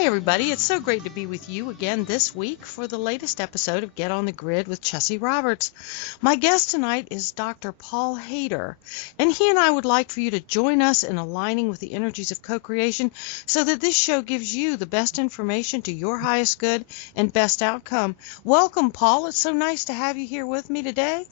Hi, everybody. It's so great to be with you again this week for the latest episode of Get on the Grid with Chessie Roberts. My guest tonight is Dr. Paul Haider, and he and I would like for you to join us in aligning with the energies of co-creation so that this show gives you the best information to your highest good and best outcome. Welcome, Paul. It's so nice to have you here with me today.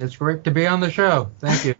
It's great to be on the show. Thank you.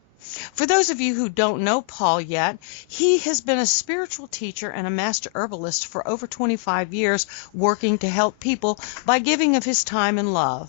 For those of you who don't know Paul yet, he has been a spiritual teacher and a master herbalist for over 25 years, working to help people by giving of his time and love.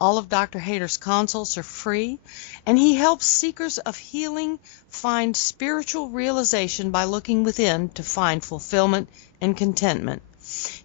All of Dr. Haider's consults are free, and he helps seekers of healing find spiritual realization by looking within to find fulfillment and contentment.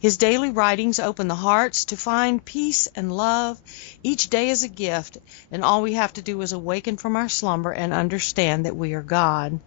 His daily writings open the hearts to find peace and love. Each day is a gift, and all we have to do is awaken from our slumber and understand that we are God.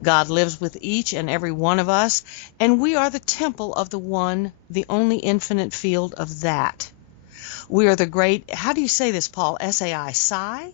God lives with each and every one of us, and we are the temple of the one, the only infinite field of that. We are the great, how do you say this, Paul? S-A-I, Psi?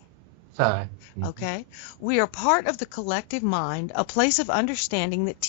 Psi. Okay. We are part of the collective mind, a place of understanding that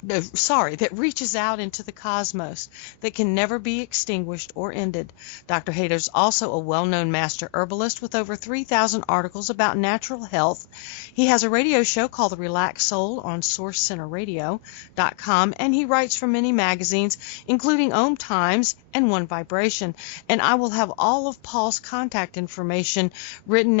that reaches out into the cosmos, that can never be extinguished or ended. Dr. Haider is also a well-known master herbalist with over 3,000 articles about natural health. He has a radio show called The Relaxed Soul on SourceCenterRadio.com, and he writes for many magazines, including Om Times and One Vibration. And I will have all of Paul's contact information written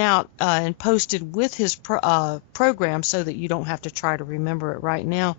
out and posted with his program so that you don't have to try to remember it right now.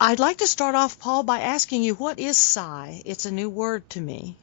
I'd like to start off, Paul, by asking you, what is Psi? It's a new word to me.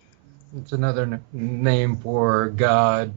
It's another name for God.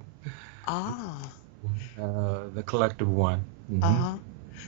The collective one. Mm-hmm.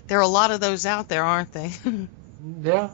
There are a lot of those out there, aren't they? Yeah.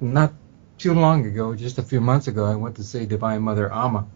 Not too long ago, just a few months ago, I went to see Divine Mother Alma.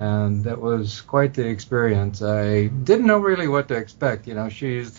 And that was quite the experience. I didn't know really what to expect. You know, she's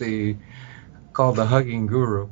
called the hugging guru.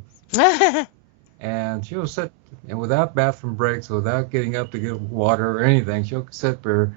And she'll sit, and without bathroom breaks, without getting up to get water or anything, she'll sit for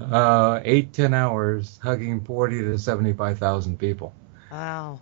8-10 hours hugging 40 to 75,000 people. Wow.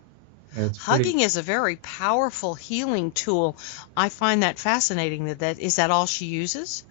Hugging is a very powerful healing tool. I find that fascinating. Is that all she uses?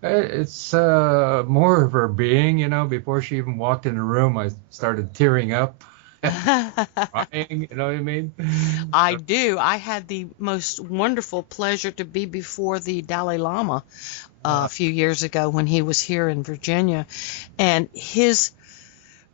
It's more of her being, you know. Before she even walked in the room, I started tearing up. Crying, you know what I mean? I do. I had the most wonderful pleasure to be before the Dalai Lama a few years ago when he was here in Virginia, and his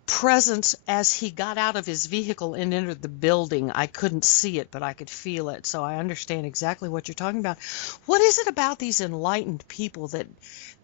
presence as he got out of his vehicle and entered the building, I couldn't see it, but I could feel it, so I understand exactly what you're talking about. What is it about these enlightened people that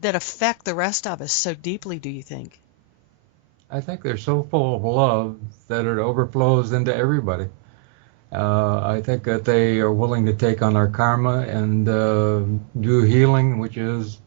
affect the rest of us so deeply, do you think? I think they're so full of love that it overflows into everybody. I think that they are willing to take on our karma and do healing, which is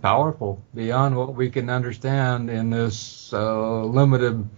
powerful beyond what we can understand in this limited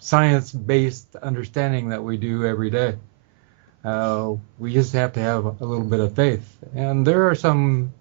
science-based understanding that we do every day. We just have to have a little bit of faith. And there are some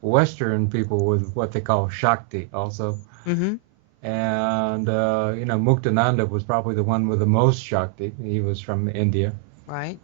Western people with what they call Shakti also. Mm-hmm. And, Muktananda was probably the one with the most Shakti. He was from India. Right.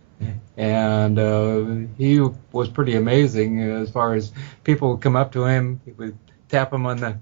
And he was pretty amazing as far as people would come up to him. He would tap him on the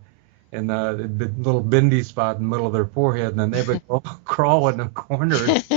little bindi spot in the middle of their forehead, and then they would all crawl in the corners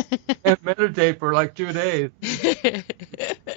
and meditate for like 2 days.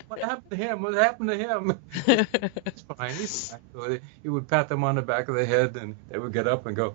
What happened to him? What happened to him? It's fine. He's fine. So he would pat them on the back of the head, and they would get up and go,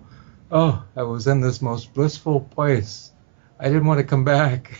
"Oh, I was in this most blissful place. I didn't want to come back."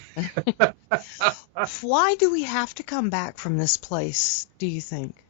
Why do we have to come back from this place, do you think?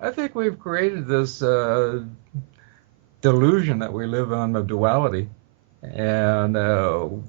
I think we've created this delusion that we live on of duality. And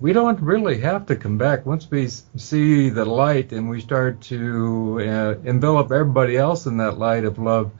we don't really have to come back. Once we see the light and we start to envelop everybody else in that light of love,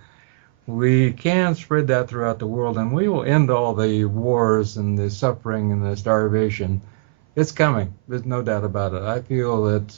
we can spread that throughout the world, and we will end all the wars and the suffering and the starvation. It's coming. There's no doubt about it. I feel that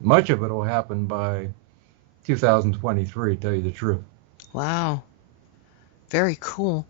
much of it will happen by 2023, to tell you the truth. Wow. Very cool.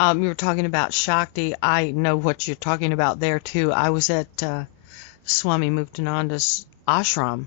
You were talking about Shakti. I know what you're talking about there, too. I was at Swami Muktananda's ashram,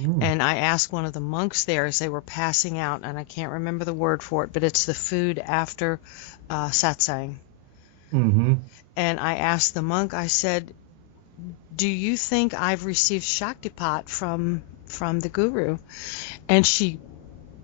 Mm. And I asked one of the monks there as they were passing out, and I can't remember the word for it, but it's the food after satsang. Mm-hmm. And I asked the monk, I said, do you think I've received Shaktipat from the guru? And she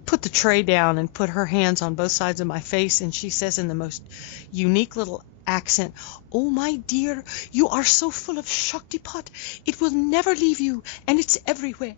put the tray down and put her hands on both sides of my face, and she says in the most unique little accent, "Oh, my dear, you are so full of Shaktipat. It will never leave you, and it's everywhere."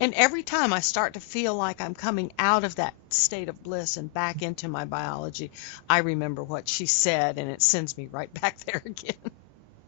And every time I start to feel like I'm coming out of that state of bliss and back into my biology, I remember what she said, and it sends me right back there again.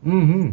Mm-hmm.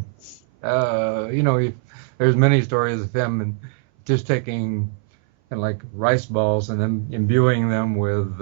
There's many stories of him and just taking and like rice balls and then imbuing them with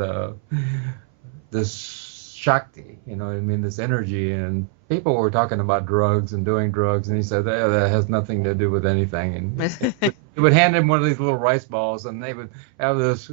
this Shakti, this energy. And people were talking about drugs and doing drugs, and he said that has nothing to do with anything. And he would hand him one of these little rice balls, and they would have this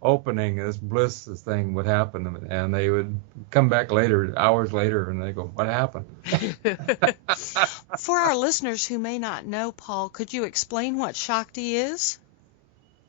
opening, this bliss, this thing would happen, and they would come back later, hours later, and they go, "What happened?" For our listeners who may not know, Paul, could you explain what Shakti is?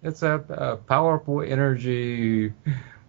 It's a powerful energy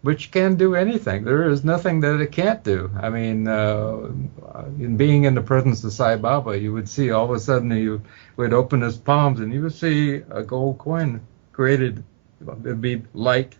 which can do anything. There is nothing that it can't do. I mean, in being in the presence of Sai Baba, you would see all of a sudden he would open his palms and you would see a gold coin created. It would be light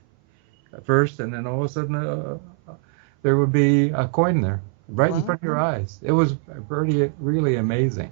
at first, and then all of a sudden there would be a coin there right in front of your eyes. It was really amazing.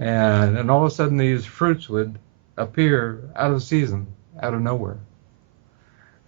And then all of a sudden these fruits would appear out of season, out of nowhere.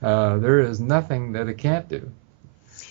There is nothing that it can't do.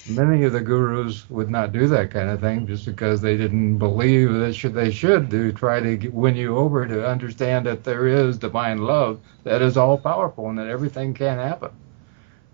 Many of the gurus would not do that kind of thing just because they didn't believe that they should try to win you over to understand that there is divine love that is all powerful and that everything can happen.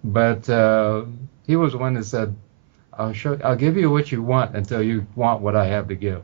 But he was the one that said, I'll give you what you want until you want what I have to give.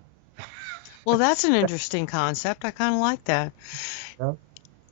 Well, that's an interesting concept. I kind of like that. Yep.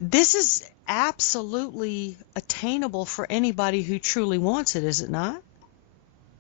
This is absolutely attainable for anybody who truly wants it, is it not?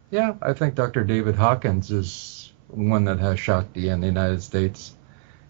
Yeah, I think Dr. David Hawkins is one that has Shakti in the United States.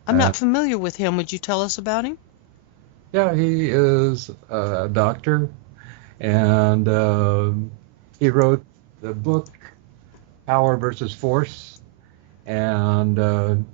I'm not familiar with him. Would you tell us about him? Yeah, he is a doctor, and he wrote the book Power versus Force, and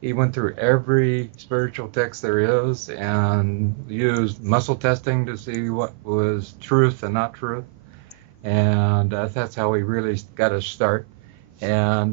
he went through every spiritual text there is and used muscle testing to see what was truth and not truth. And that's how he really got his start, and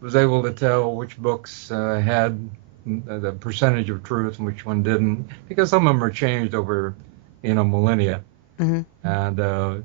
was able to tell which books had the percentage of truth and which one didn't, because some of them are changed over, millennia. Mm-hmm. And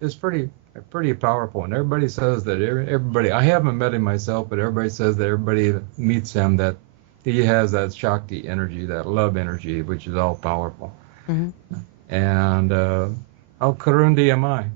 it's pretty powerful. And everybody says that I haven't met him myself, but everybody says that everybody that meets him that he has that Shakti energy, that love energy, which is all powerful. Mm-hmm. And Al Karundi Amai.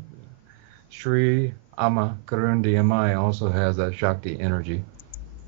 Sri Alma Karundi Amai also has that Shakti energy.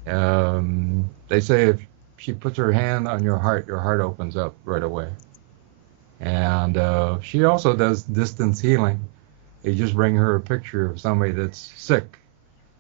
They say if she puts her hand on your heart opens up right away. And she also does distance healing. You just bring her a picture of somebody that's sick,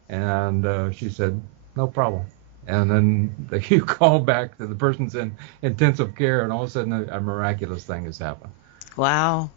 and she said, no problem. And then you call back to the person's in intensive care, and all of a sudden a miraculous thing has happened. Wow.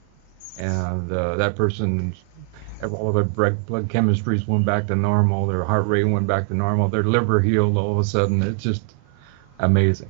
And that person, all of their blood chemistries went back to normal, their heart rate went back to normal, their liver healed all of a sudden. It's just amazing.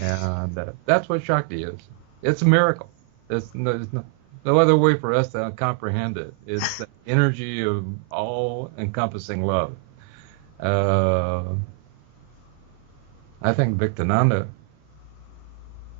And that's what Shakti is. It's a miracle. There's no other way for us to comprehend it. It's the energy of all-encompassing love. I think Victananda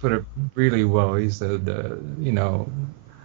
put it really well. He said,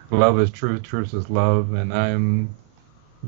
love is truth, truth is love, and I'm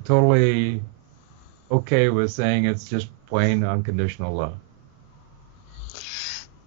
totally okay with saying it's just plain unconditional love.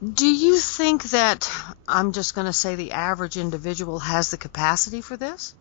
Do you think that, I'm just going to say, the average individual has the capacity for this?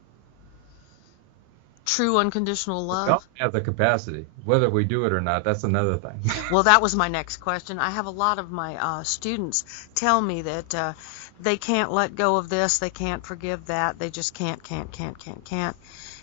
True unconditional love? We don't have the capacity. Whether we do it or not, that's another thing. Well, that was my next question. I have a lot of my students tell me that they can't let go of this, they can't forgive that, they just can't.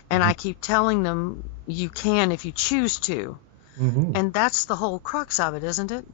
And I keep telling them, you can if you choose to. Mm-hmm. And that's the whole crux of it, isn't it?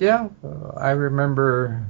Yeah, I remember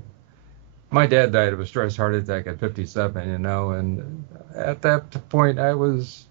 My dad died of a stress heart attack at 57, and at that point I was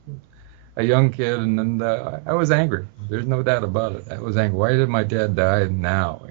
a young kid, and I was angry. There's no doubt about it. I was angry. Why did my dad die now?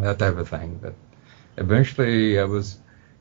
That type of thing. But eventually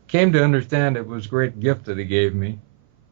came to understand it was a great gift that he gave me,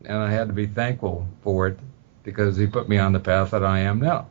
and I had to be thankful for it because he put me on the path that I am now.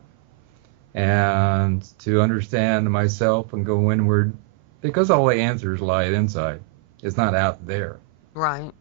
And to understand myself and go inward, because all the answers lie inside. It's not out there. Right.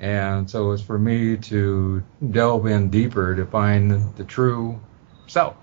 And so it's for me to delve in deeper to find the true self,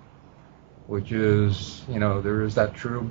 which is, there is that true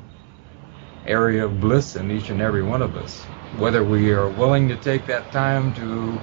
area of bliss in each and every one of us. Whether we are willing to take that time to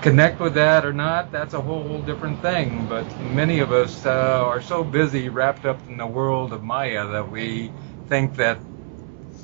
connect with that or not, that's a whole different thing. But many of us are so busy, wrapped up in the world of Maya, that we think that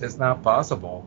it's not possible.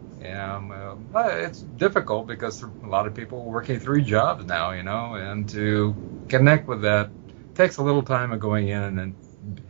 But it's difficult because a lot of people are working 3 jobs now, and to connect with that takes a little time of going in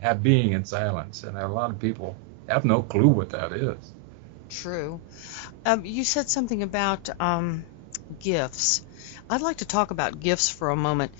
and being in silence. And a lot of people have no clue what that is. True. You said something about gifts. I'd like to talk about gifts for a moment.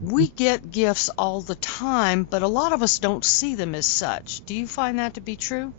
We get gifts all the time, but a lot of us don't see them as such. Do you find that to be true?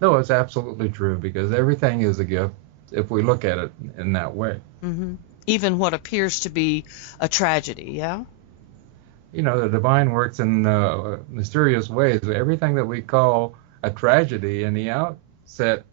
No, it's absolutely true, because everything is a gift if we look at it in that way. Mm-hmm. Even what appears to be a tragedy, yeah? The divine works in mysterious ways. Everything that we call a tragedy in the outset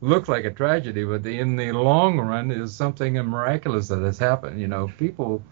looks like a tragedy, but in the long run is something miraculous that has happened. People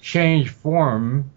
change form.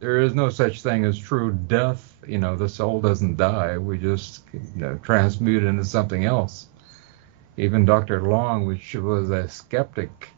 There is no such thing as true death. The soul doesn't die. We just transmute into something else. Even Dr. Long, which was a skeptic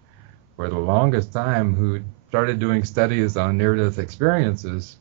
for the longest time, who started doing studies on near-death experiences,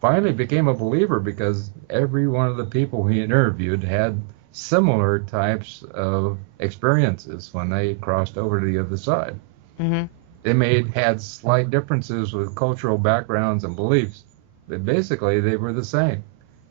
finally became a believer because every one of the people he interviewed had similar types of experiences when they crossed over to the other side. Mm-hmm. They had slight differences with cultural backgrounds and beliefs, but basically they were the same.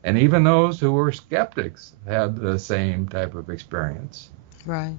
And even those who were skeptics had the same type of experience. Right.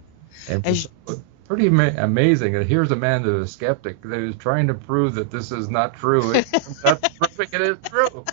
It was pretty amazing that here's a man that is a skeptic that is trying to prove that this is not true. That's proving it is true.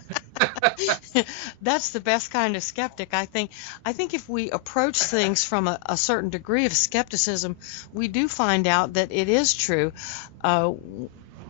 That's the best kind of skeptic, I think. I think if we approach things from a certain degree of skepticism, we do find out that it is true.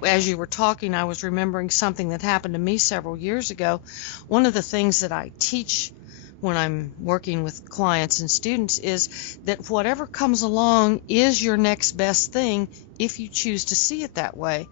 As you were talking, I was remembering something that happened to me several years ago. One of the things that I teach when I'm working with clients and students is that whatever comes along is your next best thing if you choose to see it that way.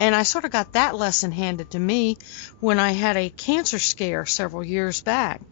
And I sort of got that lesson handed to me when I had a cancer scare several years back.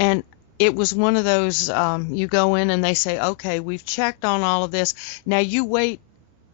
And it was one of those, you go in and they say, okay, we've checked on all of this. Now you wait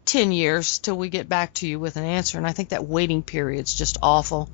10 years till we get back to you with an answer. And I think that waiting period's just awful.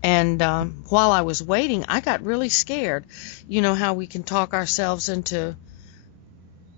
And while I was waiting, I got really scared. You know how we can talk ourselves into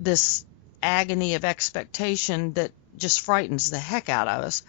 this agony of expectation that just frightens the heck out of us.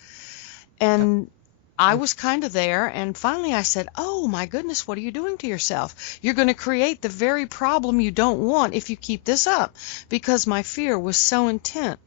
And I was kind of there, and finally I said, oh my goodness, what are you doing to yourself? You're going to create the very problem you don't want if you keep this up, because my fear was so intense.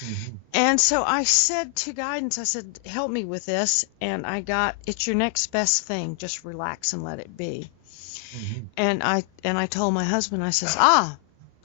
Mm-hmm. And so I said to guidance, I said, help me with this. And I got, it's your next best thing. Just relax and let it be. Mm-hmm. And I told my husband, I says,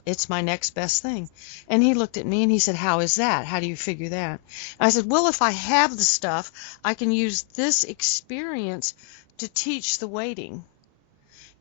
it's my next best thing. And he looked at me and he said, how is that? How do you figure that? And I said, well, if I have the stuff, I can use this experience to teach the waiting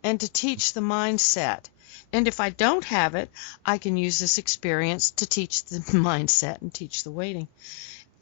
and to teach the mindset. And if I don't have it, I can use this experience to teach the mindset and teach the waiting.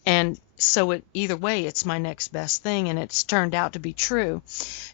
And so either way, it's my next best thing, and it's turned out to be true.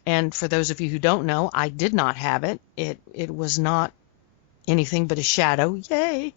And for those of you who don't know, I did not have it. It was not anything but a shadow, yay.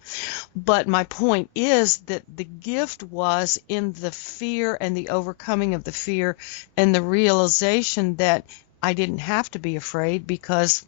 But my point is that the gift was in the fear and the overcoming of the fear and the realization that I didn't have to be afraid because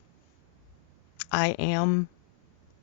I am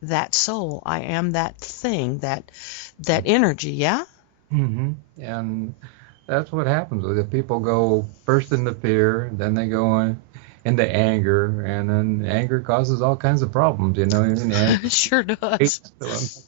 that soul. I am that thing, that energy, yeah? Mm-hmm. And that's what happens with it. People go first into fear, then they go into anger, and then anger causes all kinds of problems, you know. It sure does.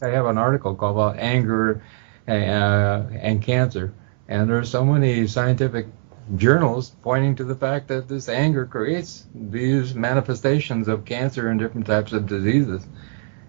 I have an article called about anger and cancer, and there's so many scientific journals pointing to the fact that this anger creates these manifestations of cancer and different types of diseases.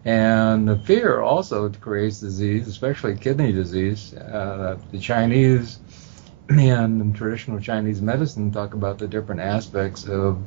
And the fear also creates disease, especially kidney disease. The Chinese and traditional Chinese medicine talk about the different aspects of,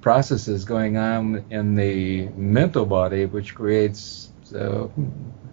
processes going on in the mental body, which creates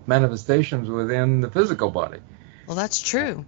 manifestations within the physical body. Well, that's true.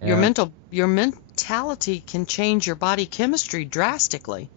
Yeah. Your mentality can change your body chemistry drastically.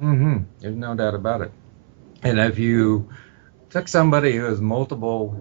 There's no doubt about it. And if you took somebody who has multiple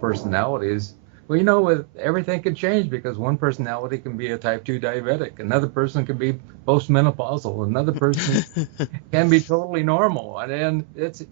personalities, well, with everything can change, because one personality can be a type 2 diabetic, another person can be postmenopausal, another person can be totally normal, and it's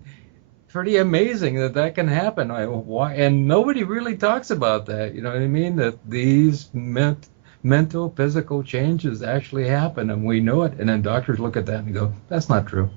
pretty amazing that can happen. Why? And nobody really talks about that. You know what I mean? That these mental, physical changes actually happen, and we know it. And then doctors look at that and go, "That's not true."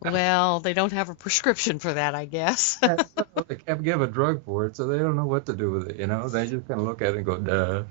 Well, they don't have a prescription for that, I guess. They can't give a drug for it, so they don't know what to do with it. They just kind of look at it and go, "Duh."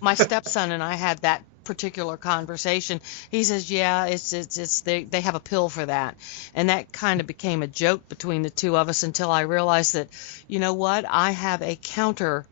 My stepson and I had that particular conversation. He says, "Yeah, it's they have a pill for that," and that kind of became a joke between the two of us until I realized that, you know what, I have a counter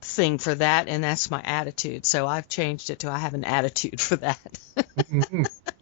thing for that, and that's my attitude. So I've changed it to I have an attitude for that.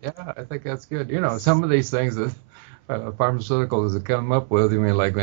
Yeah, I think that's good. Some of these things that pharmaceuticals have come up with, like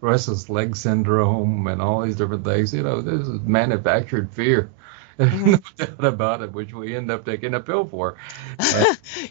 restless leg syndrome and all these different things, this is manufactured fear. No doubt about it, which we end up taking a pill for.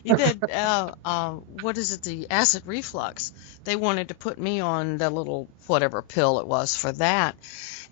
You did, what is it, the acid reflux. They wanted to put me on the little whatever pill it was for that.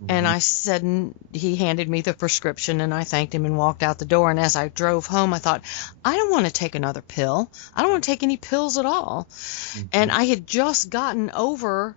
And I said, he handed me the prescription, and I thanked him and walked out the door. And as I drove home, I thought, I don't want to take another pill. I don't want to take any pills at all. And I had just gotten over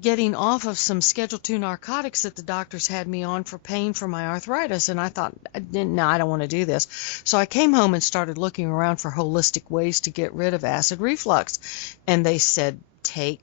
getting off of some Schedule II narcotics that the doctors had me on for pain for my arthritis. And I thought, no, I don't want to do this. So I came home and started looking around for holistic ways to get rid of acid reflux. And they said, take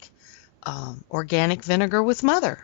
organic vinegar with mother.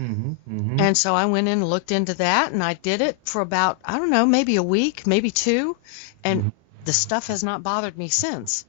And so I went in and looked into that, and I did it for about, I don't know, maybe a week, maybe two, and the stuff has not bothered me since.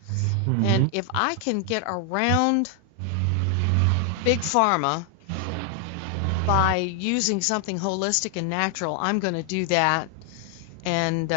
And if I can get around Big Pharma by using something holistic and natural, I'm going to do that. And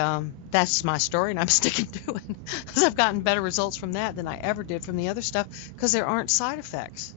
that's my story, and I'm sticking to it, because I've gotten better results from that than I ever did from the other stuff, because there aren't side effects.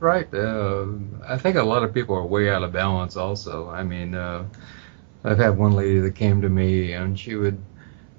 Right. I think a lot of people are way out of balance also. I mean, I've had one lady that came to me, and she would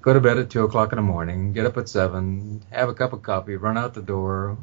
go to bed at 2 o'clock in the morning, get up at 7, have a cup of coffee, run out the go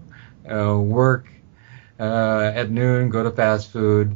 at noon, go to fast food,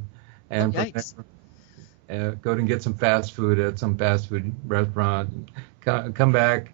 and go and get some fast food at some fast food restaurant, come back,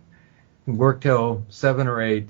work till 7 or 8,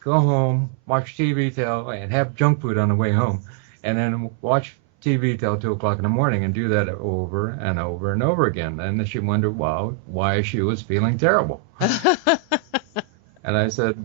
go home, watch TV and have junk food on the way home, and then watch TV till 2 o'clock in the morning, and do that over and over and over again. And then she wondered, why she was feeling terrible. And I said,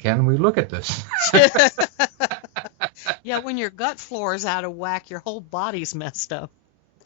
can we look at this? Yeah, when your gut flora is out of whack, your whole body's messed up.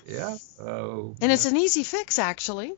Yeah. And it's an easy fix, actually.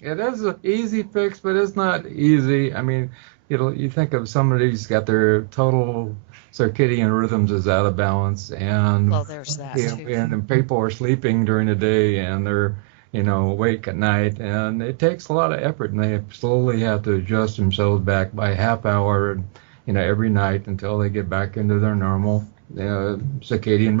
It is an easy fix, but it's not easy. I mean, you think of somebody who's got their total circadian rhythms is out of balance, and well, there's that too. And people are sleeping during the day, and they're awake at night, and it takes a lot of effort, and they slowly have to adjust themselves back by half hour, every night until they get back into their normal circadian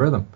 rhythm.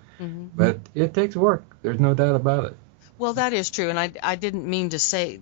But it takes work. There's no doubt about it. Well, that is true, and I didn't mean to say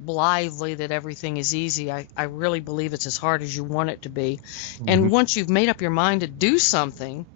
blithely that everything is easy. I really believe it's as hard as you want it to be. And once you've made up your mind to do something,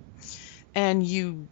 and you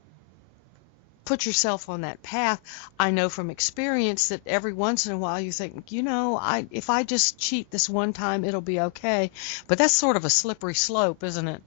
put yourself on that path, I know from experience that every once in a while you think, if I just cheat this one time, it'll be okay. But that's sort of a slippery slope, isn't it?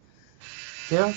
Yeah.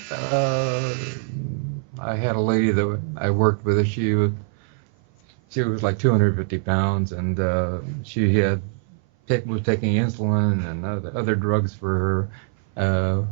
I had a lady that I worked with. She she was like 250 pounds, and she was taking insulin and other drugs for her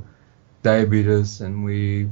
diabetes, and we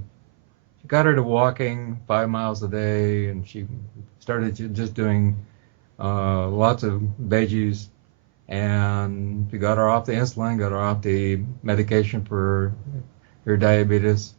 got her to walking 5 miles a day, and she started just doing lots of veggies, and we got her off the insulin, got her off the medication for her diabetes,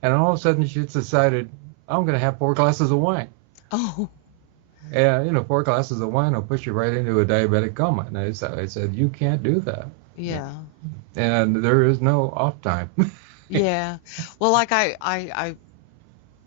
and all of a sudden she decided, I'm going to have 4 glasses of wine. Oh. And 4 glasses of wine will push you right into a diabetic coma. And I said, you can't do that. Yeah. And there is no off time. Yeah. Well, like I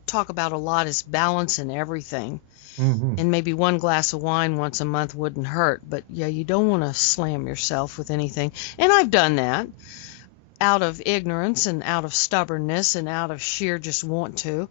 talk about a lot is balance in everything. Mm-hmm. And maybe 1 glass of wine once a month wouldn't hurt. But, yeah, you don't want to slam yourself with anything. And I've done that out of ignorance and out of stubbornness and out of sheer just want to.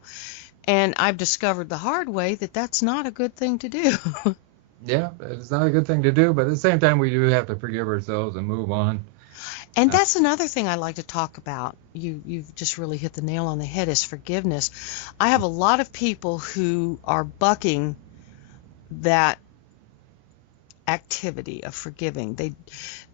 And I've discovered the hard way that that's not a good thing to do. Yeah, it's not a good thing to do, but at the same time, we do have to forgive ourselves and move on. And that's another thing I like to talk about. You've just really hit the nail on the head, is forgiveness. I have a lot of people who are bucking that activity of forgiving.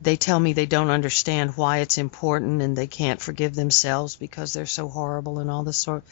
They tell me they don't understand why it's important, and they can't forgive themselves because they're so horrible and all this sort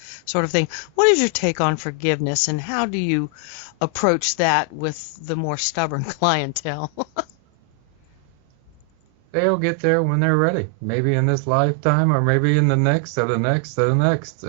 of thing. What is your take on forgiveness, and how do you approach that with the more stubborn clientele? They'll get there when they're ready. Maybe in this lifetime, or maybe in the next, or the next, or the next.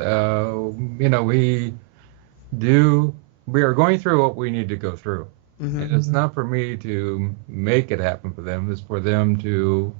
We are going through what we need to go through. Mm-hmm. And it's not for me to make it happen for them. It's for them to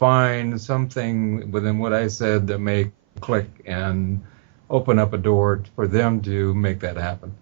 find something within what I said that may click and open up a door for them to make that happen.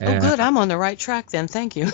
Oh, good. I'm on the right track then. Thank you.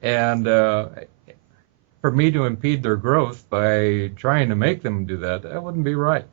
And for me to impede their growth by trying to make them do that, that wouldn't be right.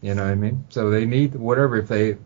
You know what I mean? So they need whatever they're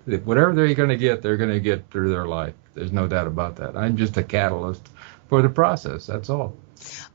going to get, they're going to get through their life. There's no doubt about that. I'm just a catalyst for the process. That's all.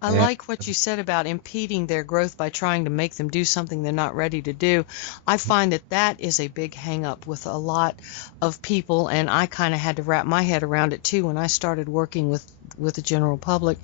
I like what you said about impeding their growth by trying to make them do something they're not ready to do. I find that is a big hang-up with a lot of people, and I kind of had to wrap my head around it too when I started working with the general public.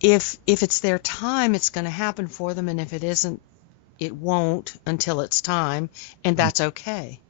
If it's their time, it's going to happen for them, and if it isn't, it won't until it's time, and that's okay.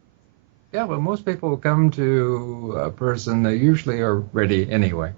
Yeah, but most people come to a person that usually are ready anyway.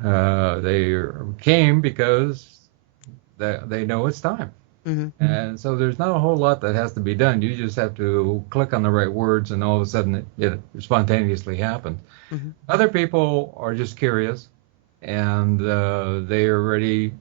They came because they know it's time. Mm-hmm. And so there's not a whole lot that has to be done. You just have to click on the right words, and all of a sudden it spontaneously happens. Mm-hmm. Other people are just curious, and they already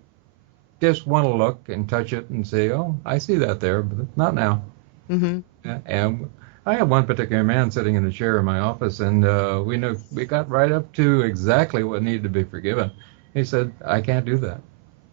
just want to look and touch it and say, oh, I see that there, but not now. Mm-hmm. And I have one particular man sitting in a chair in my office, and we got right up to exactly what needed to be forgiven. He said, I can't do that.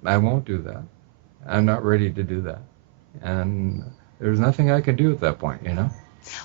I won't do that. I'm not ready to do that. And there's nothing I can do at that point, you know?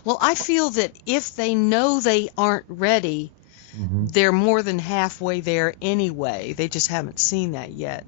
Well, I feel that if they know they aren't ready, Mm-hmm. they're more than halfway there anyway. They just haven't seen that yet.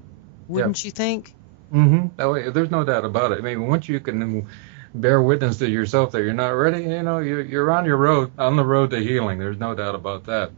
Wouldn't you think? Mm-hmm. There's no doubt about it. I mean, once you can bear witness to yourself that you're not ready, you're on the road to healing. There's no doubt about that.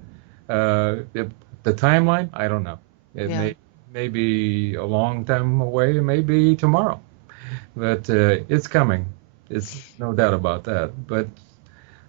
The timeline, I don't know. It may be a long time away. It may be tomorrow. But it's coming. It's no doubt about that. But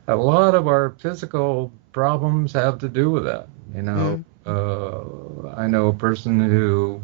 a lot of our physical problems have to do with that. I know a person who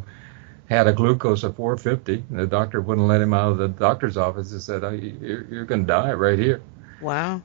had a glucose of 450. The doctor wouldn't let him out of the doctor's office. He said, you're going to die right here. Wow.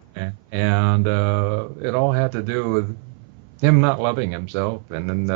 And it all had to do with him not loving himself, and then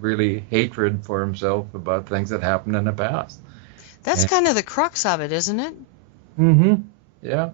really hatred for himself about things that happened in the past. That's kind of the crux of it, isn't it? Mm-hmm. Yeah.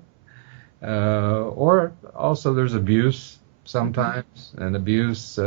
Or also there's abuse sometimes, and abuse,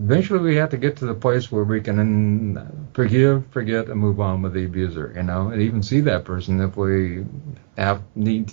eventually we have to get to the place where we can forgive, forget, and move on with the abuser, and even see that person if we happen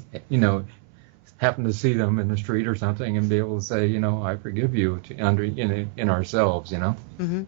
to see them in the street or something, and be able to say, I forgive you in ourselves, Mm-hmm.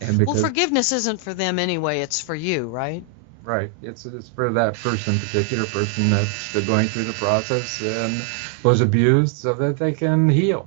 And because, well, forgiveness isn't for them anyway, it's for you, right? Right. It's for that particular person that's going through the process and was abused, so that they can heal.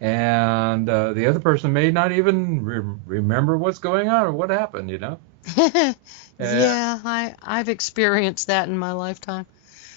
and the other person may not even remember what's going on or what happened, you know. And, Yeah, I've experienced that in my lifetime.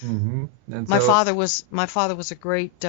and My so, father was my father was a great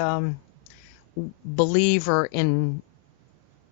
believer in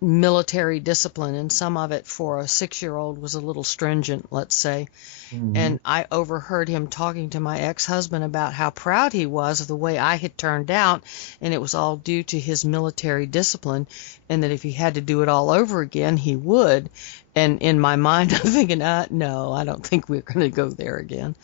military discipline, and some of it for a 6-year-old was a little stringent, let's say. hmm And I overheard him talking to my ex-husband about how proud he was of the way I had turned out, and it was all due to his military discipline, and that if he had to do it all over again, he would. And in my mind, I'm thinking, no, I don't think we're going to go there again.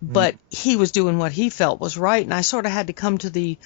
But he was doing what he felt was right, and I sort of had to come to the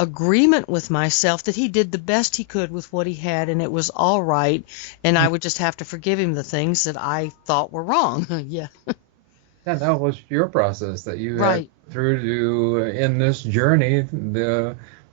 agreement with myself that he did the best he could with what he had, and it was all right, and I would just have to forgive him the things that I thought were wrong. Yeah. yeah, that was your process that you had Right. through to in this journey,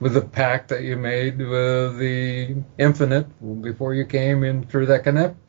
with the pact that you made with the infinite before you came in through that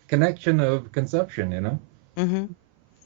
connection of conception, you know. Mhm.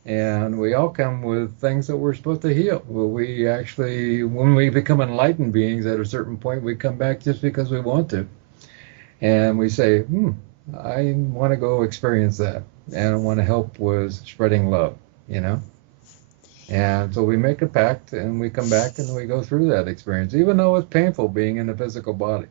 And we all come with things that we're supposed to heal. Well, we actually, when we become enlightened beings at a certain point, we come back just because we want to. And we say, I want to go experience that. And I want to help with spreading love, you know? And so we make a pact and we come back and we go through that experience, even though it's painful being in a physical body.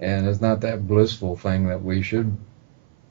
And it's not that blissful thing that we should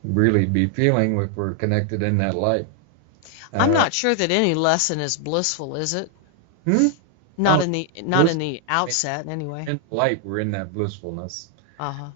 really be feeling if we're connected in that light. I'm Uh, not sure that any lesson is blissful, is it? hmm? Not Oh, in bliss the outset, anyway. in light, we're in that blissfulness Uh-huh.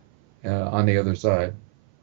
on the other side.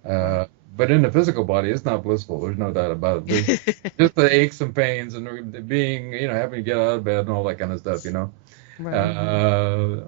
Right. Uh, but in the physical body, it's not blissful. There's no doubt about it. There's just the aches and pains and being, having to get out of bed and all that kind of stuff, you know. Right.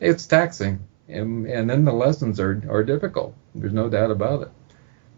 It's taxing, and then the lessons are difficult. There's no doubt about it.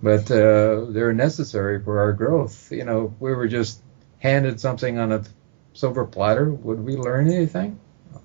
But they're necessary for our growth. You know, if we were just handed something on a silver platter, would we learn anything?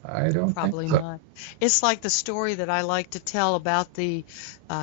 I don't think Probably so. not. It's like the story that I like to tell about the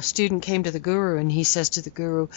student came to the guru and he says to the guru,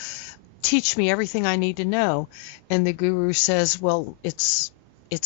teach me everything I need to know. And the guru says, well, it's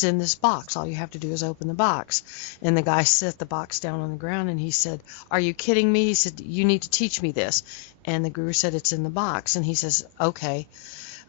in this box. All you have to do is open the box. And the guy set the box down on the ground and he said, are you kidding me? He said, you need to teach me this. And the guru said, it's in the box. And he says, okay,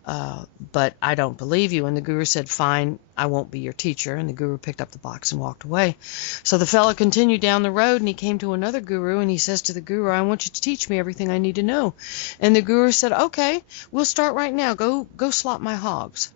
but I don't believe you. And the guru said, fine, I won't be your teacher. And the guru picked up the box and walked away. So the fellow continued down the road and he came to another guru and he says to the guru, I want you to teach me everything I need to know. And the guru said, okay, we'll start right now. Go slop my hogs.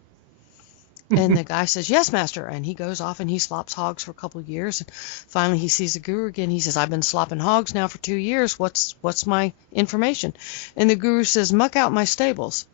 And the guy says, yes, master. And he goes off and he slops hogs for a couple of years. And finally he sees the guru again. He says, I've been slopping hogs now for 2 years. What's my information? And the guru says, muck out my stables.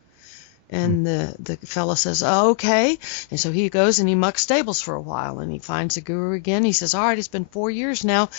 And the fellow says, oh, okay. And so he goes and he mucks stables for a while and he finds the guru again. He says, all right, it's been 4 years now.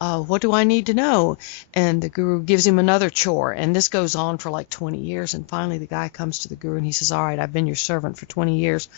What do I need to know? And the guru gives him another chore. And this goes on for like 20 years. And finally the guy comes to the guru and he says, all right, I've been your servant for 20 years.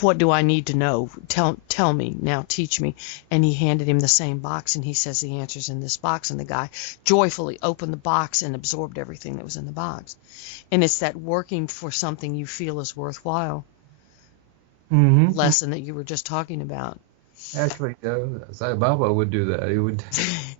What do I need to know? Tell me now, teach me. And he handed him the same box and he says the answer's in this box. And the guy joyfully opened the box and absorbed everything that was in the box. And it's that working for something you feel is worthwhile Mm-hmm. lesson that you were just talking about. Actually, Sai Baba would do that. He would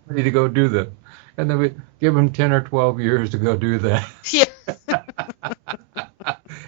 ready to go do that, and then we'd give him 10 or 12 years to go do that. Yeah.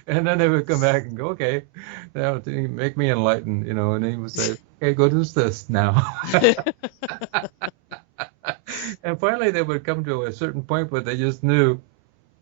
And then they would come back and go, okay, now make me enlightened, and he would say, okay, go do this now. And finally they would come to a certain point where they just knew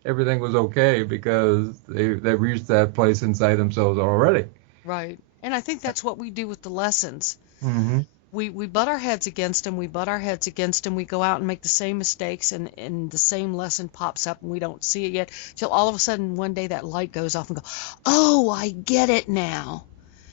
everything was okay because they reached that place inside themselves already. Right. And I think that's what we do with the lessons. Mm-hmm. We butt our heads against them, we go out and make the same mistakes, and the same lesson pops up and we don't see it yet till all of a sudden one day that light goes off and go, oh, I get it now.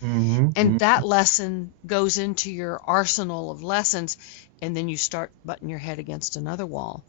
Mm-hmm. And that lesson goes into your arsenal of lessons, and then you start butting your head against another wall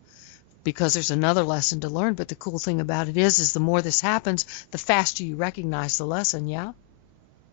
because there's another lesson to learn. But the cool thing about it is the more this happens, the faster you recognize the lesson, yeah?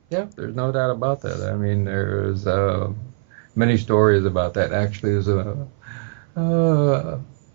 Yeah, there's no doubt about that. I mean, there's many stories about that. Actually, there's a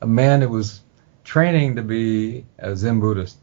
man that was training to be a Zen Buddhist,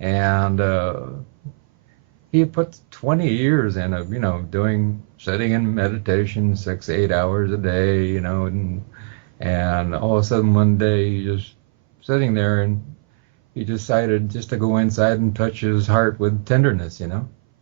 and he put 20 years in of sitting in meditation 6 8 hours a day, and And all of a sudden one day he just sitting there and he decided just to go inside and touch his heart with tenderness,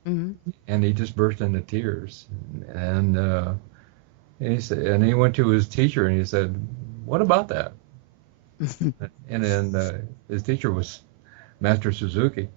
Mm-hmm. and he just burst into tears. And he said, and he went to his teacher and he said, "What about that?" And then his teacher was Master Suzuki,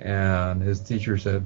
and his teacher said,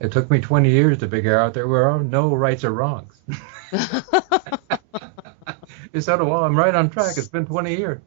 "It took me 20 years to figure out there were no rights or wrongs." He said, "Well, I'm right on track. It's been 20 years."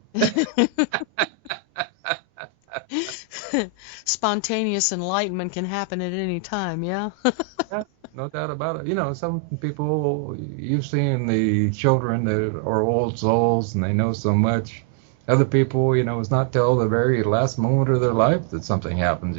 Spontaneous enlightenment can happen at any time, yeah? Yeah, no doubt about it. Some people, you've seen the children that are old souls and they know so much. Other people, it's not till the very last moment of their life that something happens.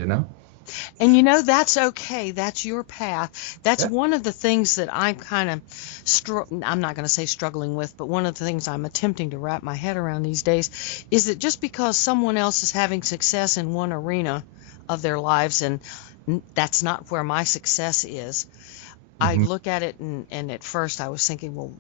And that's okay. That's your path. That's Yeah. one of the things that I'm kind of, I'm not going to say struggling with, but one of the things I'm attempting to wrap my head around these days is that just because someone else is having success in one arena of their lives, and that's not where my success is, I look at it and at first I was thinking, well,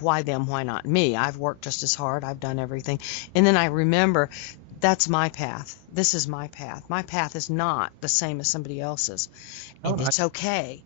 why them? Why not me? I've worked just as hard. I've done everything. And then I remember, that's my path. This is my path. My path is not the same as somebody else's. And Oh, it's okay.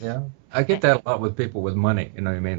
yeah. I get that a lot with people with money, you know what I mean?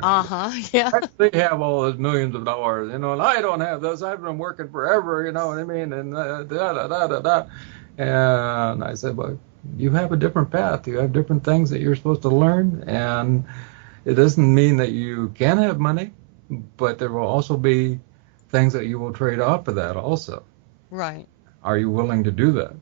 Yeah. They have all those millions of dollars, and I don't have those. I've been working forever, you know what I mean? And da da da da da. And I said, well, you have a different path. You have different things that you're supposed to learn, and it doesn't mean that you can have money, but there will also be things that you will trade off for that also. Right. Are you willing to do that?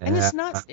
And it's not,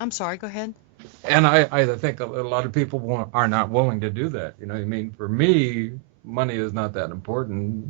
I'm sorry, go ahead. And I think a lot of people are not willing to do that. You know what I mean? For me, money is not that important.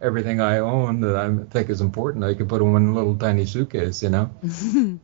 Everything I own that I think is important, I could put in one little tiny suitcase, and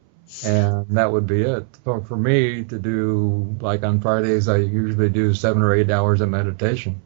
that would be it. So for me to do, like on Fridays, I usually do 7 or 8 hours of meditation.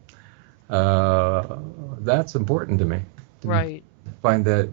That's important to me. Right. Find that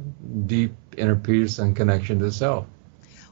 deep inner peace and connection to self.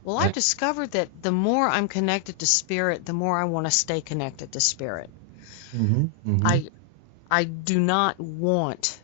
Well, I've discovered that the more I'm connected to spirit, the more I want to stay connected to spirit. Mm-hmm, mm-hmm. I do not want,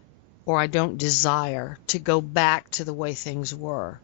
or I don't desire, to go back to the way things were.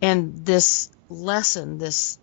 And this lesson, this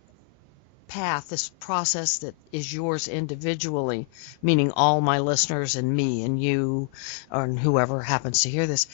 path, this process that is yours individually, meaning all my listeners and me and you, or whoever happens to hear this,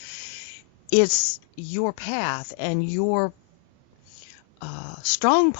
it's your path, and your strong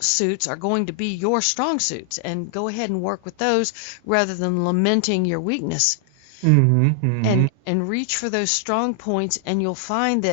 suits are going to be your strong suits, and go ahead and work with those rather than lamenting your weakness. Mm-hmm, mm-hmm. And reach for those strong points, and you'll find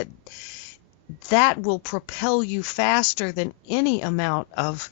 that will propel you faster than any amount of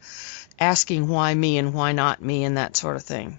asking why me and why not me and that sort of thing.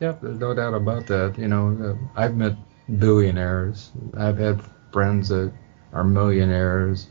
Yep, there's no doubt about that. I've met billionaires. I've had friends that are millionaires.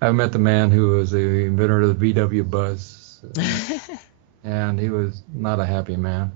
I met the man who was the inventor of the VW bus, and he was not a happy man.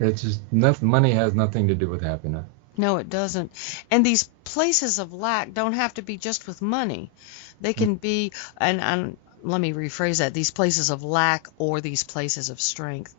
It's just nothing. Money has nothing to do with happiness. No, it doesn't. And these places of lack don't have to be just with money. They can be, and let me rephrase that, these places of lack or these places of strength.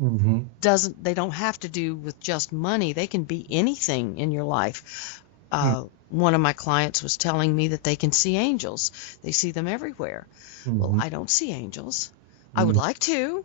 Mm-hmm. They don't have to do with just money. They can be anything in your life. One of my clients was telling me that they can see angels. They see them everywhere. Mm-hmm. Well, I don't see angels. I would like to,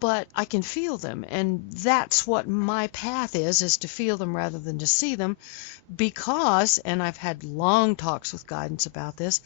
but I can feel them. And that's what my path is to feel them rather than to see them, because, and I've had long talks with guidance about this,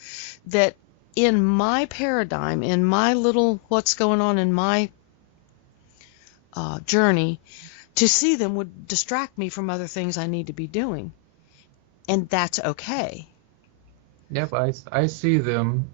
that in my paradigm, in my little what's going on in my journey, to see them would distract me from other things I need to be doing. And that's okay. Yep, I see them.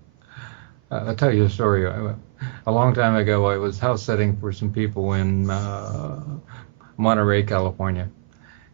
I'll tell you a story. A long time ago, I was house sitting for some people in Monterey, California.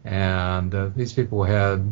And these people had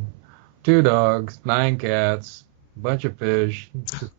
2 dogs, 9 cats, a bunch of fish,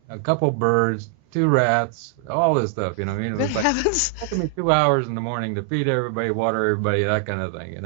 a couple birds, 2 rats, all this stuff, It was like, it took me 2 hours in the morning to feed everybody, water everybody, that kind of thing,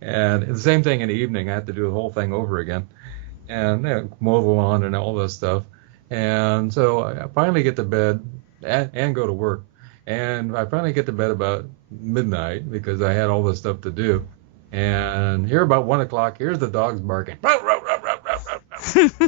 And the same thing in the evening. I had to do the whole thing over again, and mow the lawn and all this stuff. And so I finally get to bed and go to work. And I finally get to bed about midnight because I had all this stuff to do. And here about 1 o'clock, here's the dogs barking. Row, row, row, row, row, row, row.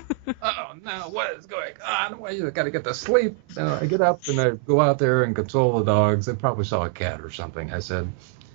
Oh no, what is going on? Well, you got to get to sleep. And I get up and I go out there and console the dogs. They probably saw a cat or something, I said.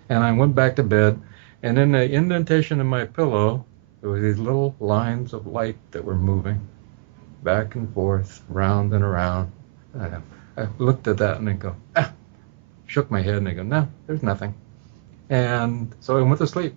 And I went back to bed. And in the indentation in my pillow, there were these little lines of light that were moving back and forth, round and around. I looked at that and I go, shook my head and I go, no, there's nothing. And so I went to sleep.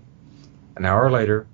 An hour later,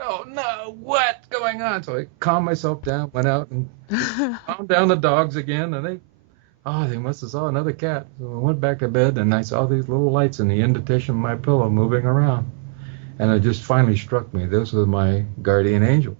oh no, what's going on? So I calmed myself down, went out and calmed down the dogs again, and they must have saw another cat. So I went back to bed and I saw these little lights in the indentation of my pillow moving around. And it just finally struck me. This was my guardian angel.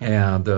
And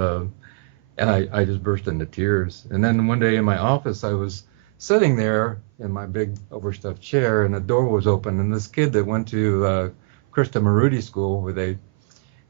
I just burst into tears. And then one day in my office, I was sitting there in my big overstuffed chair, and the door was open, and this kid that went to Krista Maruti school, where they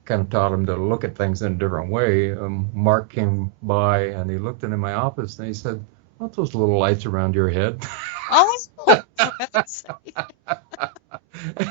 kind of taught him to look at things in a different way, Mark came by, and he looked into my office, and he said, what's those little lights around your head? Oh,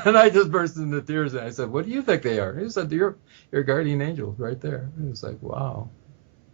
and I just burst into tears, and I said, what do you think they are? He said, your guardian angels right there. And it was like, wow,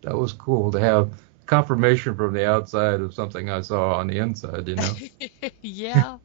that was cool to have confirmation from the outside of something I saw on the inside, you know? yeah.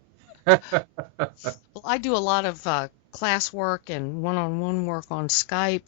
Well, I do a lot of class work and one-on-one work on Skype,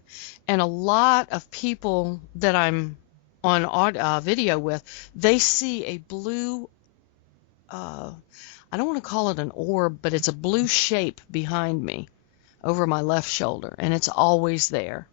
and a lot of people that I'm on video with, they see a blue, I don't want to call it an orb, but it's a blue shape behind me over my left shoulder, and it's always there.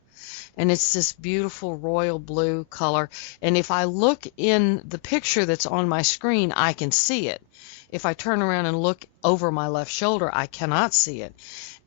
And it's this beautiful royal blue color. And if I look in the picture that's on my screen, I can see it. If I turn around and look over my left shoulder, I cannot see it.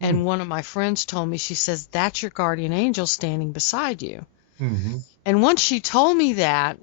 And one of my friends told me, she says, that's your guardian angel standing beside you. Mm-hmm. And once she told me that,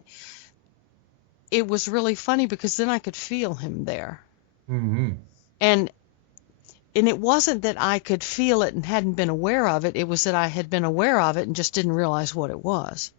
it was really funny because then I could feel him there. Mm-hmm. And it wasn't that I could feel it and hadn't been aware of it. It was that I had been aware of it and just didn't realize what it was.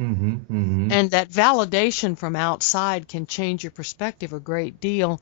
Mm-hmm. Mm-hmm. And that validation from outside can change your perspective a great deal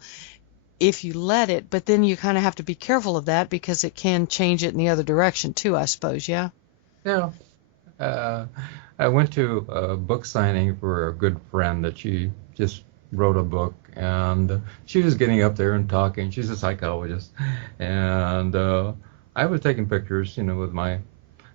if you let it. But then you kind of have to be careful of that because it can change it in the other direction too, I suppose, yeah? Yeah. I went to a book signing for a good friend that she just wrote a book, and she was getting up there and talking. She's a psychologist, and I was taking pictures, with my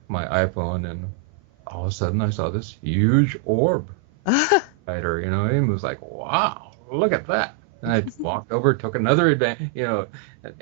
iPhone, and all of a sudden I saw this huge orb at her, and it was like, wow, look at that. And I walked over, took another an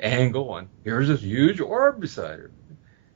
angle, and here's this huge orb beside her,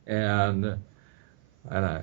and I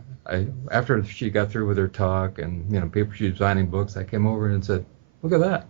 after she got through with her talk and people she was signing books, I came over and said, look at that.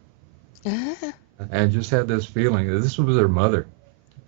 And I just had this feeling that this was her mother.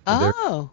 Oh.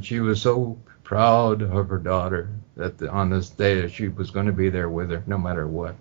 She was so proud of her daughter that on this day that she was going to be there with her no matter what.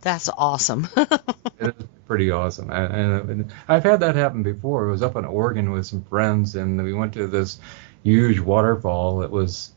That's awesome. It is pretty awesome. And I've had that happen before. I was up in Oregon with some friends, and we went to this huge waterfall that was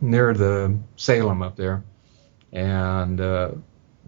near the Salem up there, and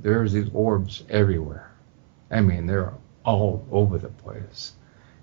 there's these orbs everywhere. I mean, they're all over the place,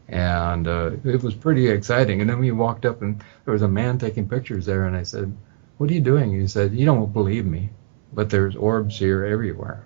and it was pretty exciting. And then we walked up, and there was a man taking pictures there, and I said, what are you doing? He said, you don't believe me, but there's orbs here everywhere.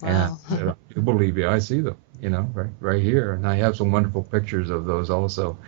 Wow. And I do believe you. I see them, right here, and I have some wonderful pictures of those also.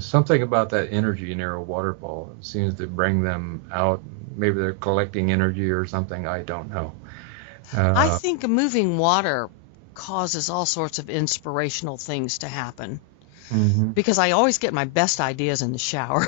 Something about that energy near a waterfall seems to bring them out. Maybe they're collecting energy or something. I don't know. I think moving water causes all sorts of inspirational things to happen. Mm-hmm. Because I always get my best ideas in the shower.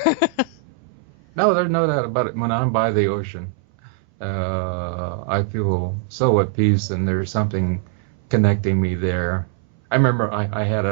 No, there's no doubt about it. When I'm by the ocean, I feel so at peace, and there's something connecting me there. I remember I had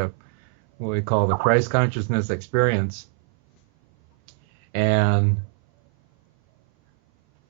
what we call the Christ consciousness experience, and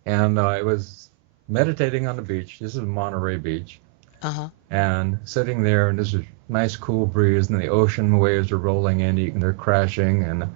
I was meditating on the beach. This is Monterey Beach. Uh-huh. And sitting there, and this is nice cool breeze, and the ocean waves are rolling in, and they're crashing, and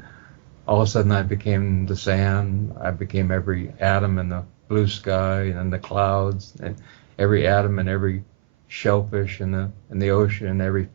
all of a sudden I became the sand. I became every atom in the blue sky and the clouds, and every atom and every shellfish in the ocean, every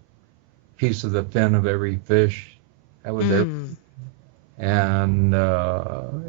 piece of the fin of every fish. That was there. And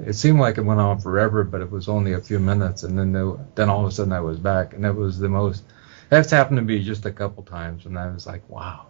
it seemed like it went on forever, but it was only a few minutes. And then all of a sudden I was back, and it was the most. That's happened to me just a couple times, and I was like, wow,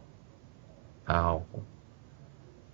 powerful.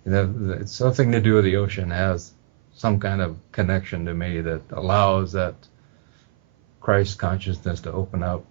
It's something to do with the ocean. Has some kind of connection to me that allows that Christ consciousness to open up.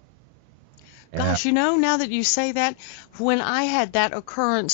Gosh, now that you say that, when I had that occur,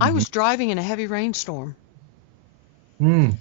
I was driving in a heavy rainstorm. It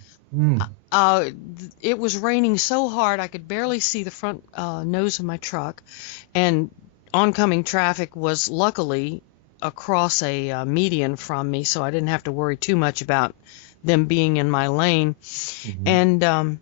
was raining so hard I could barely see the front nose of my truck, and oncoming traffic was luckily across a median from me, so I didn't have to worry too much about them being in my lane. And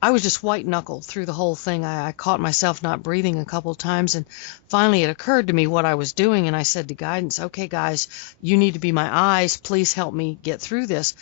I was just white-knuckled through the whole thing. I caught myself not breathing a couple of times, and finally it occurred to me what I was doing, and I said to guidance, okay, guys, you need to be my eyes. Please help me get through this.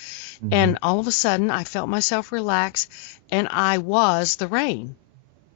And all of a sudden, I felt myself relax, and I was the rain.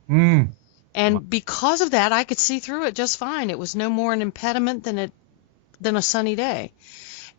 And because of that, I could see through it just fine. It was no more an impediment than a sunny day.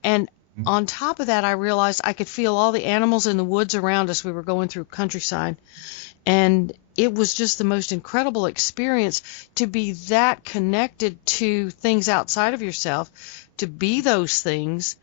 And on top of that, I realized I could feel all the animals in the woods around us. We were going through countryside, and it was just the most incredible experience to be that connected to things outside of yourself, to be those things,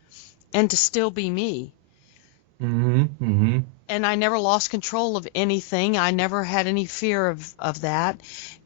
and to still be me. And I never lost control of anything. I never had any fear of that.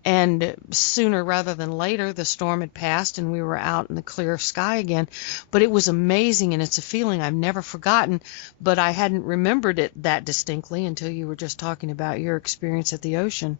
And sooner rather than later, the storm had passed and we were out in the clear sky again. But it was amazing, and it's a feeling I've never forgotten, but I hadn't remembered it that distinctly until you were just talking about your experience at the ocean.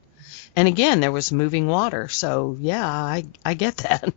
And again, there was moving water. So, yeah, I get that.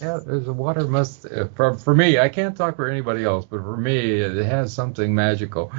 Yeah, the water must, for me, I can't talk for anybody else, but for me, it has something magical.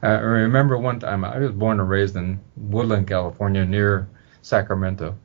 I remember one time, I was born and raised in Woodland, California, near Sacramento,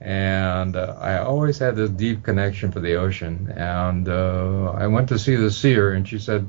and I always had this deep connection for the ocean. And I went to see the seer, and she said,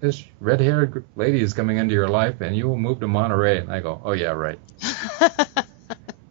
this red-haired lady is coming into your life, and you will move to Monterey. And I go, oh, yeah, right.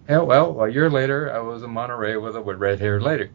Yeah, well, a year later, I was in Monterey with a red-haired lady.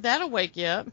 That'll wake you up.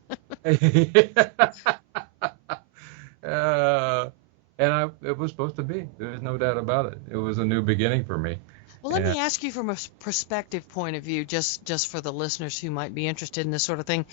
And it was supposed to be. There's no doubt about it. It was a new beginning for me. Well, let me ask you from a perspective point of view, just for the listeners who might be interested in this sort of thing.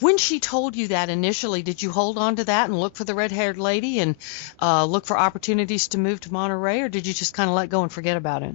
When she told you that initially, did you hold on to that and look for the red-haired lady and look for opportunities to move to Monterey, or did you just kind of let go and forget about it?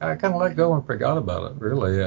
I kind of let go and forgot about it, really.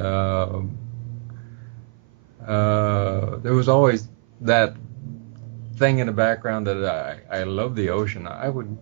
There was always that thing in the background that I love the ocean. On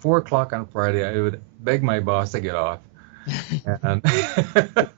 4 o'clock on Friday, I would beg my boss to get off. And I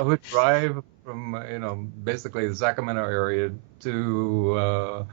would drive from, basically the Sacramento area to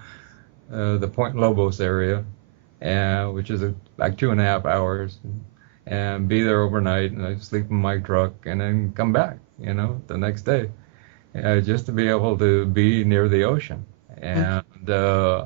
the Point Lobos area, which is like 2.5 hours, and be there overnight, and I'd sleep in my truck and then come back, the next day, just to be able to be near the ocean. And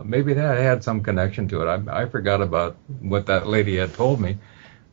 maybe that had some connection to it. I forgot about what that lady had told me,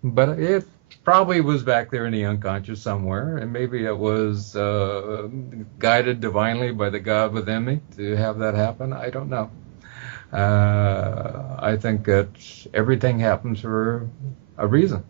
but it probably was back there in the unconscious somewhere, and maybe it was guided divinely by the God within me to have that happen. I don't know. I think that everything happens for a reason,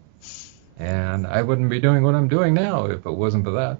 and I wouldn't be doing what I'm doing now if it wasn't for that.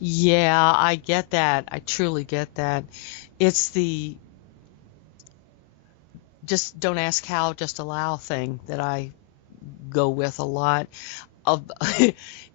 Yeah, I get that. I truly get that. It's the just don't ask how, just allow thing that I go with a lot.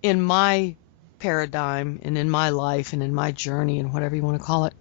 In my paradigm and in my life and in my journey and whatever you want to call it,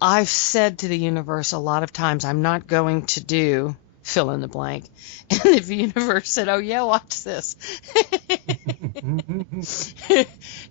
I've said to the universe a lot of times, I'm not going to do fill in the blank. And the universe said, oh yeah, watch this.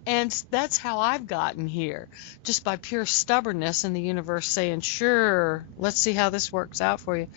And that's how I've gotten here, just by pure stubbornness, and the universe saying, sure, let's see how this works out for you.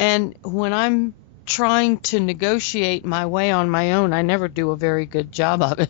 And when I'm trying to negotiate my way on my own, I never do a very good job of it.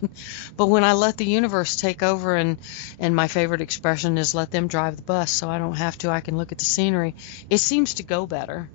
But when I let the universe take over, and my favorite expression is let them drive the bus so I don't have to, I can look at the scenery, it seems to go better.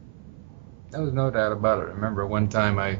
There was no doubt about it. I remember one time I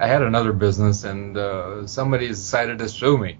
I had another business, and somebody decided to sue me.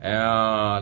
And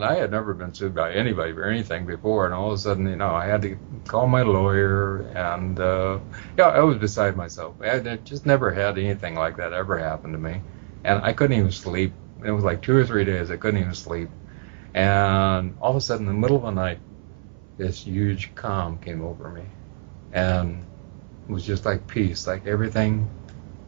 I had never been sued by anybody for anything before, and all of a sudden, I had to call my lawyer, and I was beside myself. I had just never had anything like that ever happen to me, and I couldn't even sleep. It was like 2 or 3 days I couldn't even sleep, and all of a sudden, in the middle of the night, this huge calm came over me, and it was just like peace, like everything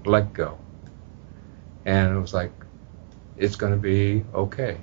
let go, and it was like it's going to be okay.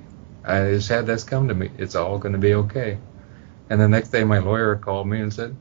I just had this come to me. It's all going to be okay. And the next day, my lawyer called me and said,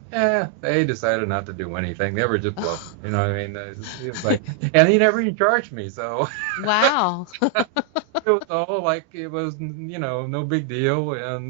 they decided not to do anything. They were just bluffing. You know what I mean? It was like, and he never even charged me. So Wow. it was all like, it was, no big deal. And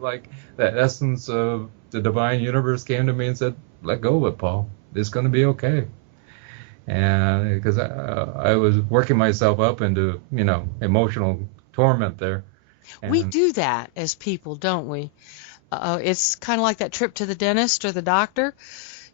like the essence of the divine universe came to me and said, let go of it, Paul. It's going to be okay. And because I was working myself up into, emotional torment there. We do that as people, don't we? It's kind of like that trip to the dentist or the doctor.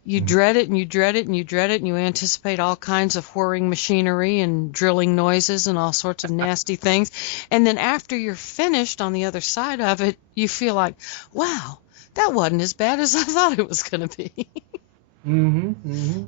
You dread it and you dread it and you dread it and you anticipate all kinds of whirring machinery and drilling noises and all sorts of nasty things. And then after you're finished on the other side of it, you feel like, wow, that wasn't as bad as I thought it was going to be.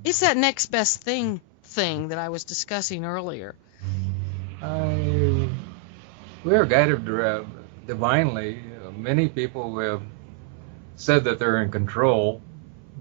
It's that next best thing that I was discussing earlier. We are guided divinely. Many people have said that they're in control,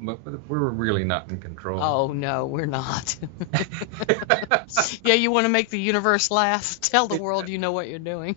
but we're really not in control. Oh, no, we're not. Yeah, you want to make the universe laugh? Tell the world you know what you're doing.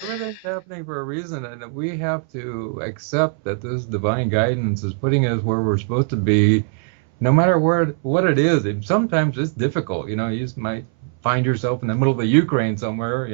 Everything's happening for a reason, and we have to accept that this divine guidance is putting us where we're supposed to be, no matter what it is. Sometimes it's difficult. You just might find yourself in the middle of the Ukraine somewhere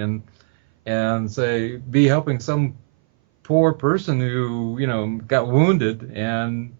and say, be helping some poor person who, got wounded, and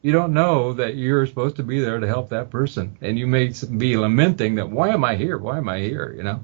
you don't know that you're supposed to be there to help that person. And you may be lamenting that, why am I here? Why am I here?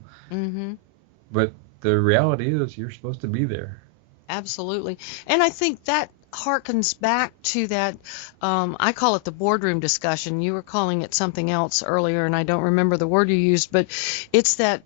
But the reality is you're supposed to be there. Absolutely. And I think that harkens back to that, I call it the boardroom discussion. You were calling it something else earlier, and I don't remember the word you used, but it's that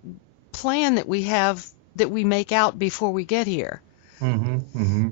plan that we have, that we make out before we get here.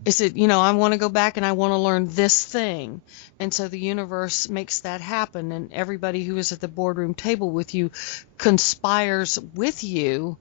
Is it, I want to go back and I want to learn this thing. And so the universe makes that happen, and everybody who is at the boardroom table with you conspires with you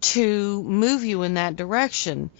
to move you in that direction.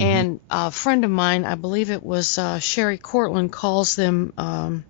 And a friend of mine, I believe it was Sherry Cortland, calls them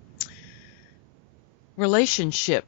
relationship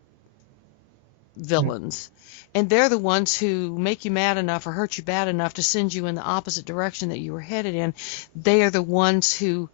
villains. And they're the ones who make you mad enough or hurt you bad enough to send you in the opposite direction that you were headed in. They are the ones who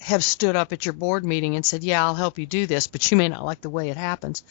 have stood up at your board meeting and said, yeah, I'll help you do this, but you may not like the way it happens.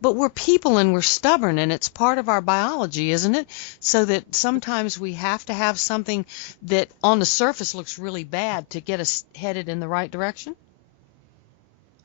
But we're people and we're stubborn, and it's part of our biology, isn't it? So that sometimes we have to have something that on the surface looks really bad to get us headed in the right direction.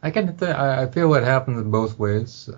I feel it happens both ways.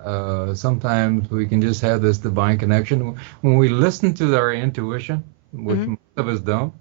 Sometimes we can just have this divine connection. When we listen to our intuition, which most of us don't.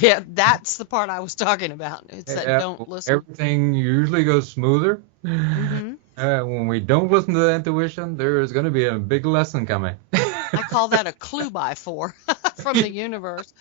Yeah, that's the part I was talking about. It's that don't listen. Everything usually goes smoother. When we don't listen to the intuition, there is going to be a big lesson coming. I call that a clue by 4 from the universe.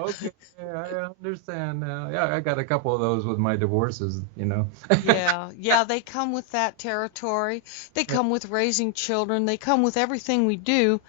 Okay, I understand now. Yeah, I got a couple of those with my divorces, Yeah, they come with that territory. They come with raising children. They come with everything we do.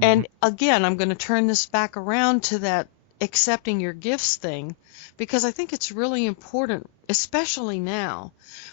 And again, I'm going to turn this back around to that accepting your gifts thing, because I think it's really important, especially now,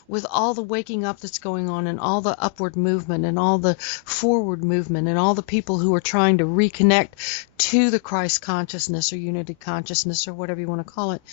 with all the waking up that's going on and all the upward movement and all the forward movement and all the people who are trying to reconnect to the Christ consciousness or unity consciousness or whatever you want to call it.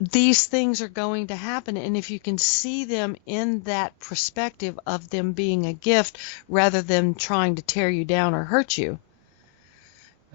These things are going to happen, and if you can see them in that perspective of them being a gift rather than trying to tear you down or hurt you.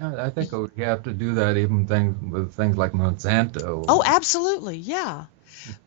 I think we have to do that even with things like Monsanto. Oh, absolutely, yeah.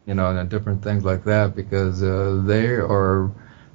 And different things like that, because they are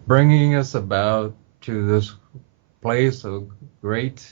bringing us about to this place of great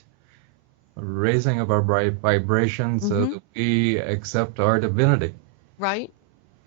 raising of our vibrations so that we accept our divinity. Right.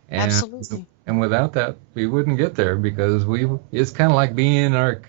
And, Absolutely. and without that, we wouldn't get there because it's kind of like being in our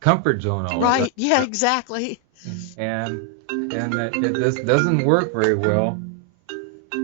comfort zone all the Right. Yeah, time. exactly. And it just doesn't work very well. I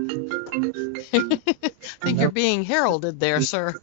think you're Nope. being heralded there, sir.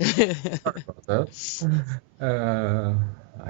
Sorry about that. I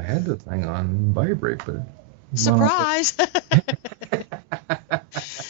had the thing on vibrate, but Surprise!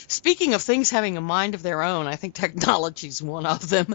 Speaking of things having a mind of their own, I think technology's one of them.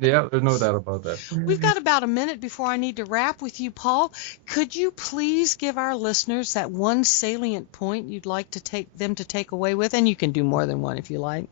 yeah, there's no doubt about that. We've got about a minute before I need to wrap with you, Paul. Could you please give our listeners that one salient point you'd like to take them to take away with? And you can do more than one if you like.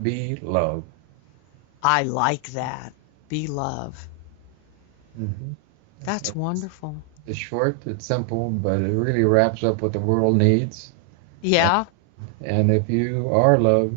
Be love. I like that. Be love. Mm-hmm. That's wonderful. It's short, it's simple, but it really wraps up what the world needs. Yeah. And if you are loved,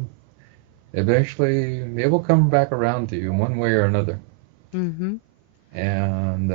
eventually it will come back around to you in one way or another. Mm-hmm. And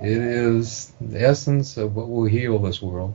it is the essence of what will heal this world.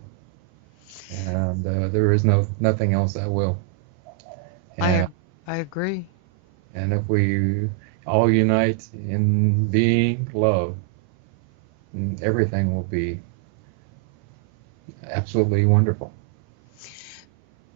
And there is nothing else that will. I And, agree. and if we all unite in being love, everything will be absolutely wonderful.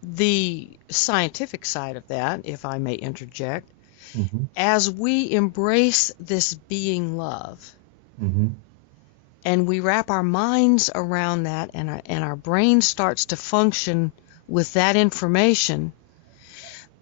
The scientific side of that, if I may interject, Mm-hmm. as we embrace this being love, Mm-hmm. and we wrap our minds around that, and our brain starts to function with that information,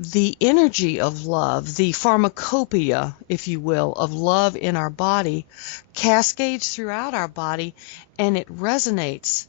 the energy of love, the pharmacopoeia, if you will, of love in our body cascades throughout our body, and it resonates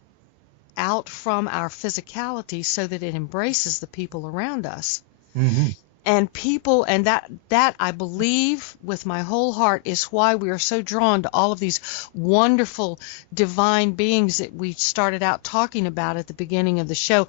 out from our physicality so that it embraces the people around us. Mm-hmm. And people, and that I believe with my whole heart is why we are so drawn to all of these wonderful divine beings that we started out talking about at the beginning of the show.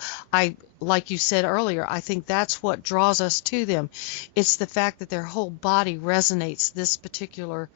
Like you said earlier, I think that's what draws us to them. It's the fact that their whole body resonates this particular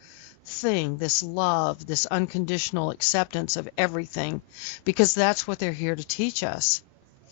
thing, this love, this unconditional acceptance of everything, because that's what they're here to teach us.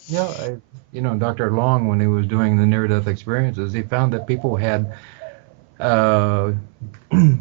Yeah, Dr. Long, when he was doing the near-death experiences, he found that people had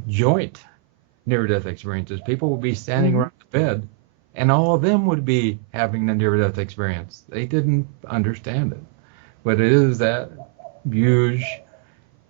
joint near-death experiences. People would be standing around the bed, and all of them would be having the near-death experience. They didn't understand it, but it is that huge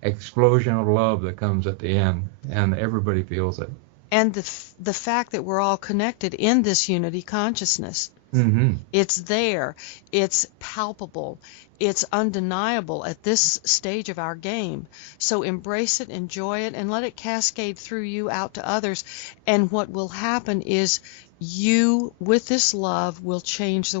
explosion of love that comes at the end, and everybody feels it. And the fact that we're all connected in this unity consciousness. Mm-hmm. It's there. It's palpable. It's undeniable at this stage of our game. So embrace it, enjoy it, and let it cascade through you out to others. And what will happen is you, with this love, will change the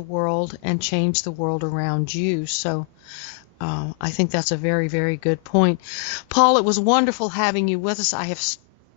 world and change the world around you. So I think that's a very, very good point. Paul, it was wonderful having you with us. I have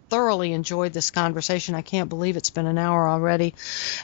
thoroughly enjoyed this conversation. I can't believe it's been an hour already.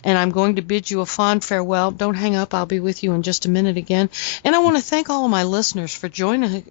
And I'm going to bid you a fond farewell. Don't hang up. I'll be with you in just a minute again. And I want to thank all of my listeners for joining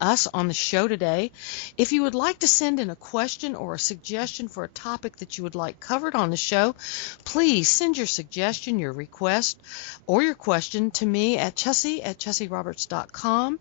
us on the show today. If you would like to send in a question or a suggestion for a topic that you would like covered on the show, please send your suggestion, your request, or your question to me at Chessie@ChessieRoberts.com.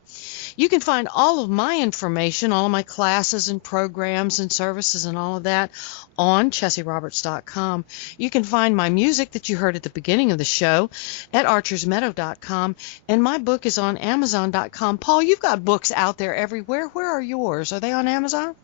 You can find all of my information, all of my classes and programs and services and all of that on ChessieRoberts.com. You can find my music that you heard at the beginning of the show at ArchersMeadow.com, and my book is on Amazon.com. Paul, you've got books out there everywhere. Where are yours? Are they on Amazon?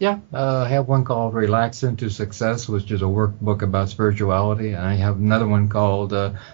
Yeah, I have one called Relax Into Success, which is a workbook about spirituality, and I have another one called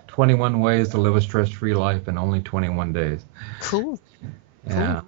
21 Ways to Live a Stress-Free Life in Only 21 Days. Cool. Yeah,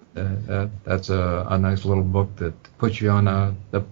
that's a nice little book that puts you on the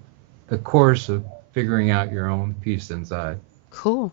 course of figuring out your own peace inside. Cool.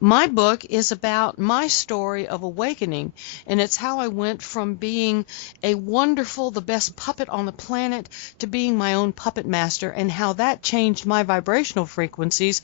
My book is about my story of awakening, and it's how I went from being a wonderful, the best puppet on the planet to being my own puppet master, and how that changed my vibrational frequencies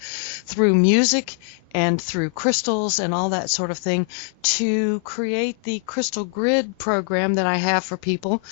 through music and through crystals and all that sort of thing to create the crystal grid program that I have for people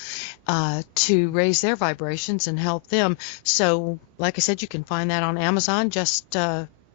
to raise their vibrations and help them. So, like I said, you can find that on Amazon. Just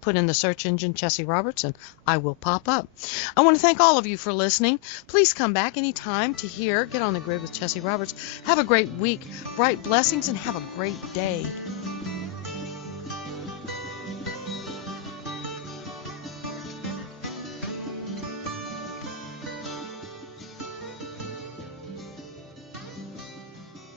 put in the search engine Chessie Roberts and I will pop up. I want to thank all of you for listening. Please come back anytime to hear Get on the Grid with Chessie Roberts. Have a great week, bright blessings, and have a great day.